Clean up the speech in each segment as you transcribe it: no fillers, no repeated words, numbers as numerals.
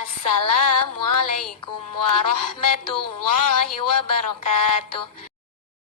Assalamualaikum warahmatullahi wabarakatuh.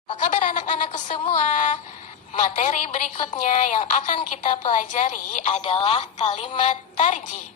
Apa kabar anak-anakku semua? Materi berikutnya yang akan kita pelajari adalah kalimat tarjih.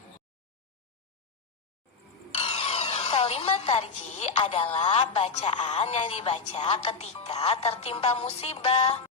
Kalimat tarjih adalah bacaan yang dibaca ketika tertimpa musibah.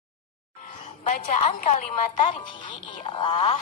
Bacaan kalimat tarjih ialah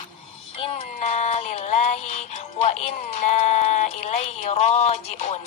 Inna lillahi wa inna ilaihi raji'un,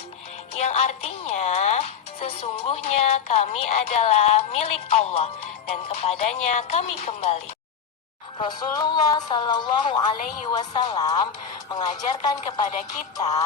yang artinya sesungguhnya kami adalah milik Allah dan kepadanya kami kembali. Rasulullah Shallallahu Alaihi Wasallam mengajarkan kepada kita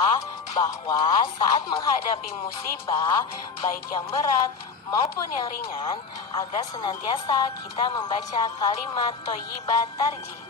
bahwa saat menghadapi musibah, baik yang berat maupun yang ringan, agar senantiasa kita membaca kalimat thayyibah tarjih.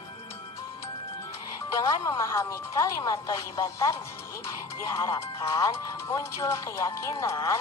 Dengan memahami kalimat thayyibah tarjih, diharapkan muncul keyakinan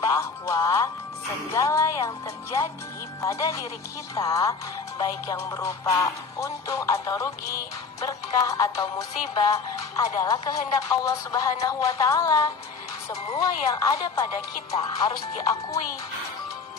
bahwa segala yang terjadi pada diri kita, baik yang berupa untung atau rugi, berkah atau musibah, adalah kehendak Allah Subhanahu wa Ta'ala. Semua yang ada pada kita harus diakui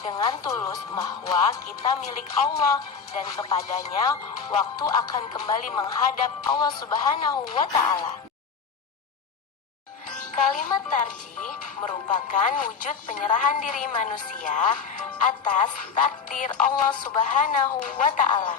dengan tulus bahwa kita milik Allah dan kepadanya waktu akan kembali menghadap Allah Subhanahu wa Ta'ala. Kalimat tarjih merupakan wujud penyerahan diri manusia atas takdir Allah Subhanahu wa Ta'ala.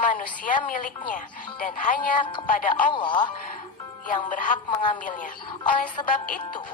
Manusia miliknya dan hanya kepada Allah yang berhak mengambilnya. Oleh sebab itu,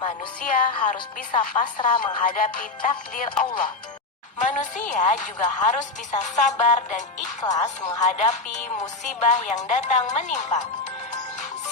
manusia harus bisa pasrah menghadapi takdir Allah. Manusia juga harus bisa sabar dan ikhlas menghadapi musibah yang datang menimpa.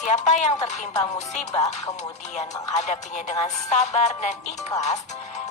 Siapa yang tertimpa musibah kemudian menghadapinya dengan sabar dan ikhlas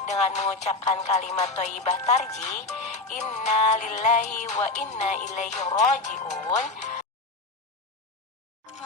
dengan mengucapkan kalimat thayyibah tarjih, Inna lillahi wa inna ilaihi raji'un,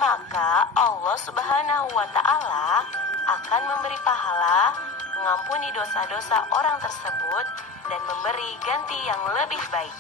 maka Allah Subhanahu wa Ta'ala akan memberi pahala, mengampuni dosa-dosa orang tersebut, dan memberi ganti yang lebih baik.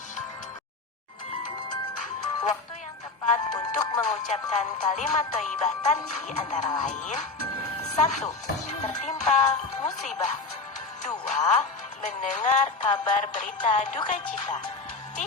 Waktu yang tepat untuk mengucapkan kalimat thayyibah tarjih antara lain: 1. Tertimpa musibah. 2. Mendengar kabar berita duka cita. 3.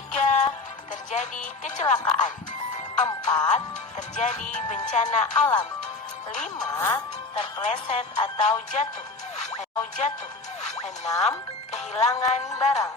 Terjadi kecelakaan. 4. Terjadi bencana alam. 5. Terpeleset atau jatuh. 6. Kehilangan barang.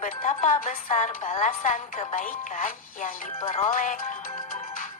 Betapa besar balasan kebaikan yang diperoleh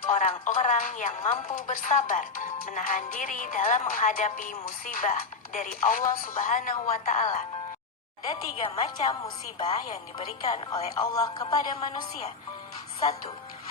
orang-orang yang mampu bersabar, menahan diri dalam menghadapi musibah dari Allah Subhanahu wa Ta'ala. Ada 3 macam musibah yang diberikan oleh Allah kepada manusia. 1.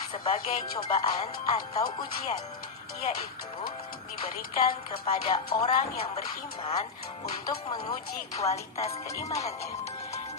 Sebagai cobaan atau ujian, yaitu diberikan kepada orang yang beriman untuk menguji kualitas keimanannya.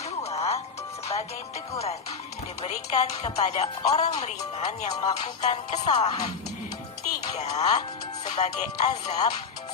2. Sebagai teguran, diberikan kepada orang beriman yang melakukan kesalahan. 3. Sebagai azab,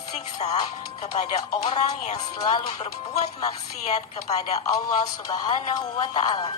siksa kepada orang yang selalu berbuat maksiat kepada Allah Subhanahu wa Ta'ala.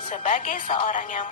Sebagai seorang yang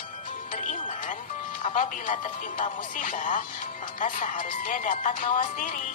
beriman, apabila tertimpa musibah, maka seharusnya dapat mawas diri.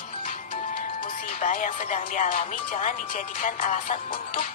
Musibah yang sedang dialami jangan dijadikan alasan untuk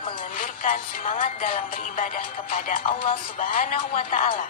mengendurkan semangat dalam beribadah kepada Allah Subhanahu wa Ta'ala.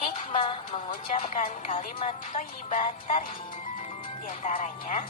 Hikmah mengucapkan kalimat thayyibah tarjih, di antaranya: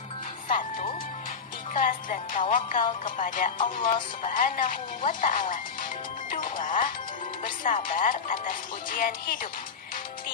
1. Ikhlas dan tawakal kepada Allah Subhanahu wa Ta'ala. 2. Bersabar atas ujian hidup. 3.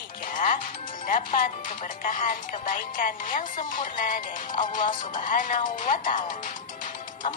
Mendapat keberkahan kebaikan yang sempurna dari Allah Subhanahu wa Ta'ala. 4.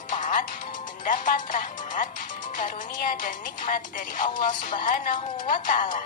Mendapat rahmat, karunia dan nikmat dari Allah Subhanahu wa Ta'ala.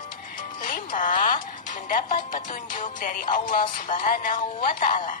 5. Mendapat petunjuk dari Allah Subhanahu wa Ta'ala.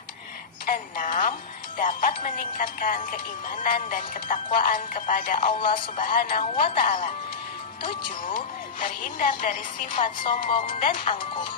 6. Dapat meningkatkan keimanan dan ketakwaan kepada Allah Subhanahu wa Ta'ala. 7. Terhindar dari sifat sombong dan angkuh.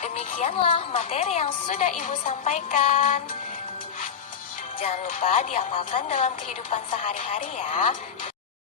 Demikianlah materi yang sudah Ibu sampaikan. Jangan lupa diamalkan dalam kehidupan sehari-hari ya.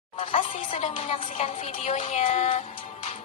Terima kasih sudah menyaksikan videonya.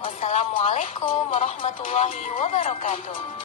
Wassalamualaikum warahmatullahi wabarakatuh.